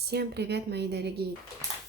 Всем привет, мои дорогие!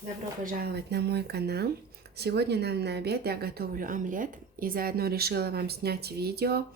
Добро пожаловать на мой канал. Сегодня нам на обед я готовлю омлет и заодно решила вам снять видео,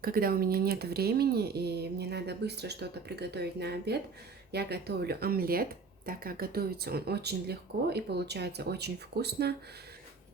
когда у меня нет времени и мне надо быстро что-то приготовить на обед. Я готовлю омлет, так как готовится он очень легко и получается очень вкусно.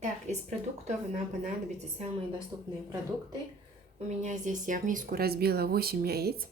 Так, из продуктов нам понадобятся самые доступные продукты. У меня здесь я в миску разбила 8 яиц,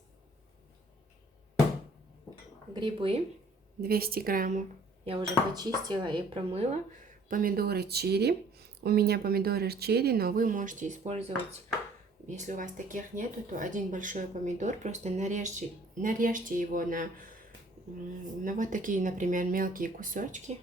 грибы 200 граммов, я уже почистила и промыла, помидоры черри. У меня помидоры черри, но вы можете использовать, если у вас таких нету, то один большой помидор, просто нарежьте его на вот такие, например, мелкие кусочки.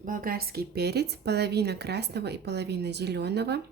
Болгарский перец, половина красного и половина зеленого.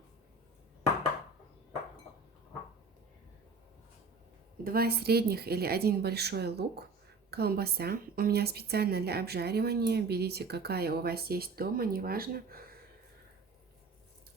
2 средних или 1 большой лук. Колбаса. У меня специально для обжаривания. Берите, какая у вас есть дома, неважно.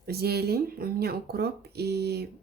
Зелень. У меня укроп и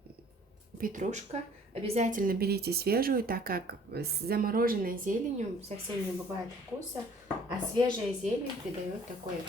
петрушка. Обязательно берите свежую, так как с замороженной зеленью совсем не бывает вкуса, а свежая зелень придает такой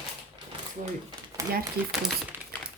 свой яркий вкус.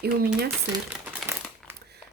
И у меня сыр.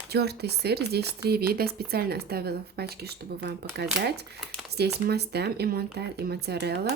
Тертый сыр, здесь 3 вида, специально оставила в пачке, чтобы вам показать. Здесь Маасдам, и Монталь, и моцарелла.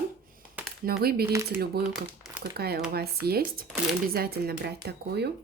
Но вы берите любую, какая у вас есть, не обязательно брать такую.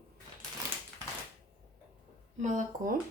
Молоко,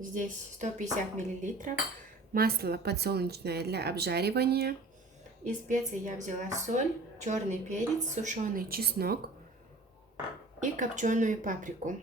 здесь 150 мл. Масло подсолнечное для обжаривания. Из специй я взяла соль, черный перец, сушеный чеснок и копченую паприку.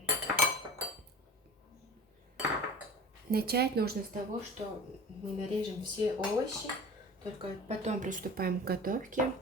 Начать нужно с того, что мы нарежем все овощи, только потом приступаем к готовке.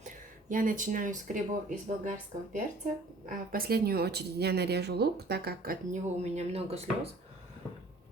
Я начинаю с грибов из болгарского перца, а в последнюю очередь я нарежу лук, так как от него у меня много слез.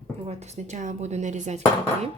Вот, сначала буду нарезать грибы.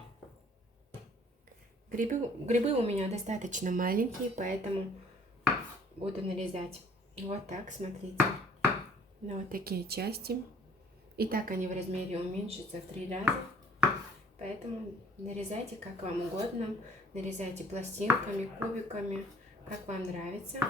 Грибы у меня достаточно маленькие, поэтому буду нарезать вот так, смотрите, на вот такие части. И так они в размере уменьшатся в 3 раза. Поэтому нарезайте как вам угодно. Нарезайте пластинками, кубиками, как вам нравится.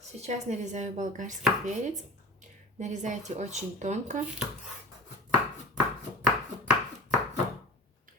Сейчас нарезаю болгарский перец. Нарезайте очень тонко.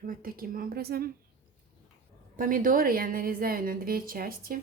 Вот таким образом. Помидоры я нарезаю на 2 части.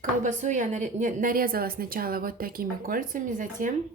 Колбасу я нарезала сначала вот такими кольцами, затем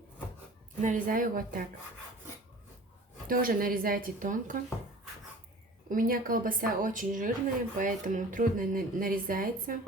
нарезаю вот так. Тоже нарезайте тонко. У меня колбаса очень жирная, поэтому трудно нарезается.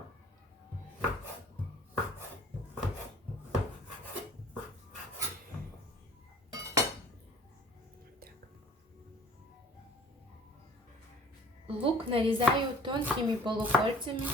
Лук нарезаю тонкими полукольцами.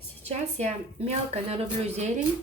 Сейчас я мелко нарублю зелень,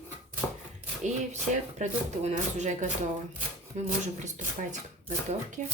и все продукты у нас уже готовы. Мы можем приступать к готовке.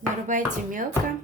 Нарубайте мелко,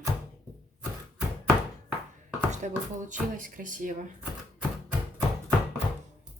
чтобы получилось красиво.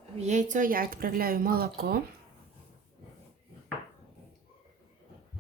В яйцо я отправляю молоко,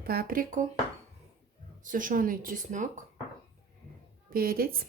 паприку, сушеный чеснок, перец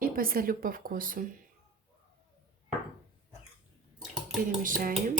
и посолю по вкусу. Перемешаем.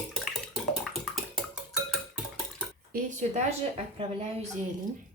И сюда же отправляю зелень.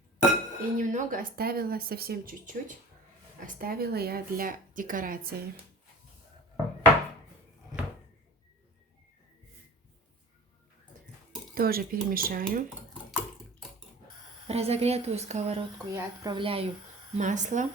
И немного оставила, совсем чуть-чуть, оставила я для декорации. Тоже перемешаю. В разогретую сковородку я отправляю масло.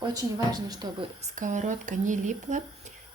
Очень важно, чтобы сковородка не липла.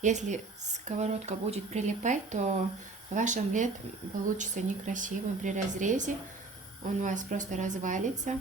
Если сковородка будет прилипать, то ваш омлет получится некрасивым при разрезе. Он у вас просто развалится.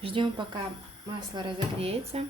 Ждем, пока масло разогреется.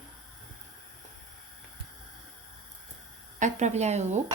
Отправляю лук.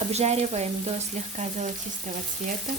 Обжариваем до слегка золотистого цвета.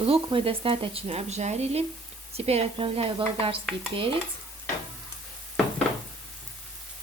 Лук мы достаточно обжарили. Теперь отправляю болгарский перец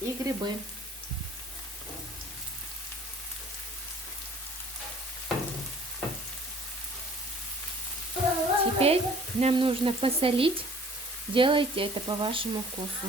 и грибы. Теперь нам нужно посолить. Делайте это по вашему вкусу.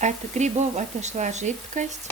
От грибов отошла жидкость.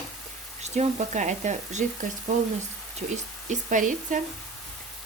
Ждем, пока эта жидкость полностью испарится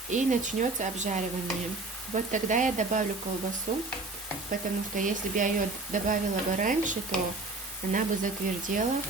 и начнется обжаривание. Вот тогда я добавлю колбасу, потому что если бы я ее добавила бы раньше, то она бы затвердела.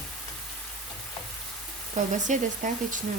В колбасе достаточно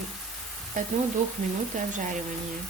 1-2 минуты обжаривания.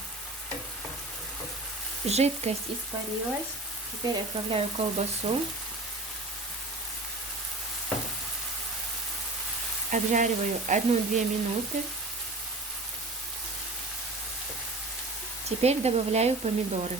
Жидкость испарилась. Теперь отправляю колбасу. Обжариваю 1-2 минуты. Теперь добавляю помидоры.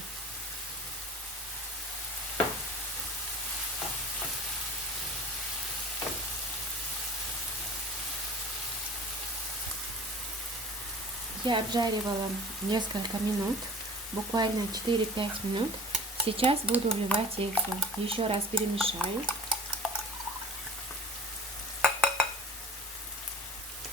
Я обжаривала несколько минут, буквально 4-5 минут. Сейчас буду вливать яйцо. Еще раз перемешаю.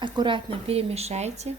Аккуратно перемешайте.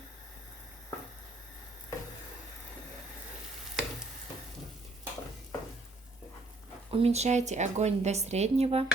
Уменьшайте огонь до среднего.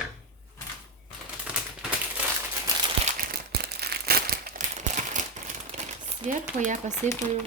Сверху я посыпаю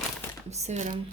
сыром.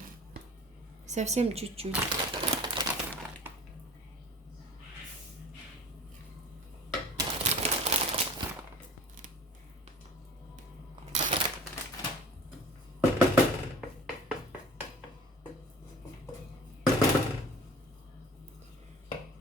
Совсем чуть-чуть.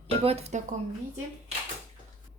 И вот в таком виде.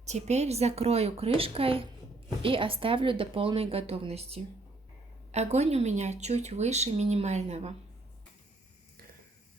Теперь закрою крышкой и оставлю до полной готовности. Огонь у меня чуть выше минимального.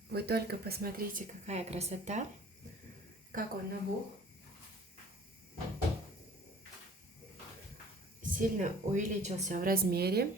Вы только посмотрите, какая красота, как он набух. Сильно увеличился в размере.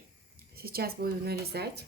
Сейчас буду нарезать.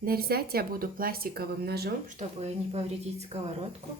Нарезать я буду пластиковым ножом, чтобы не повредить сковородку.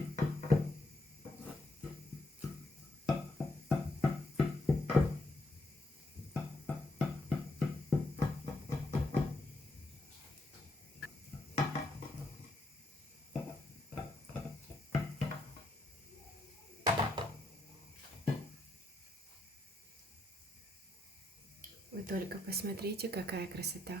Вы только посмотрите, какая красота.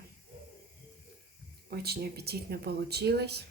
Очень аппетитно получилось.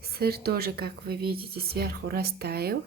Сыр тоже, как вы видите, сверху растаял.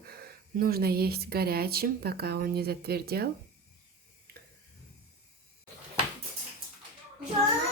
Нужно есть горячим, пока он не затвердел.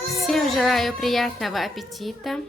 Всем желаю приятного аппетита.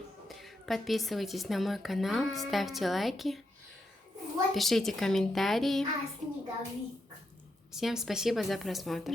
Подписывайтесь на мой канал, ставьте лайки, пишите комментарии. Всем спасибо за просмотр.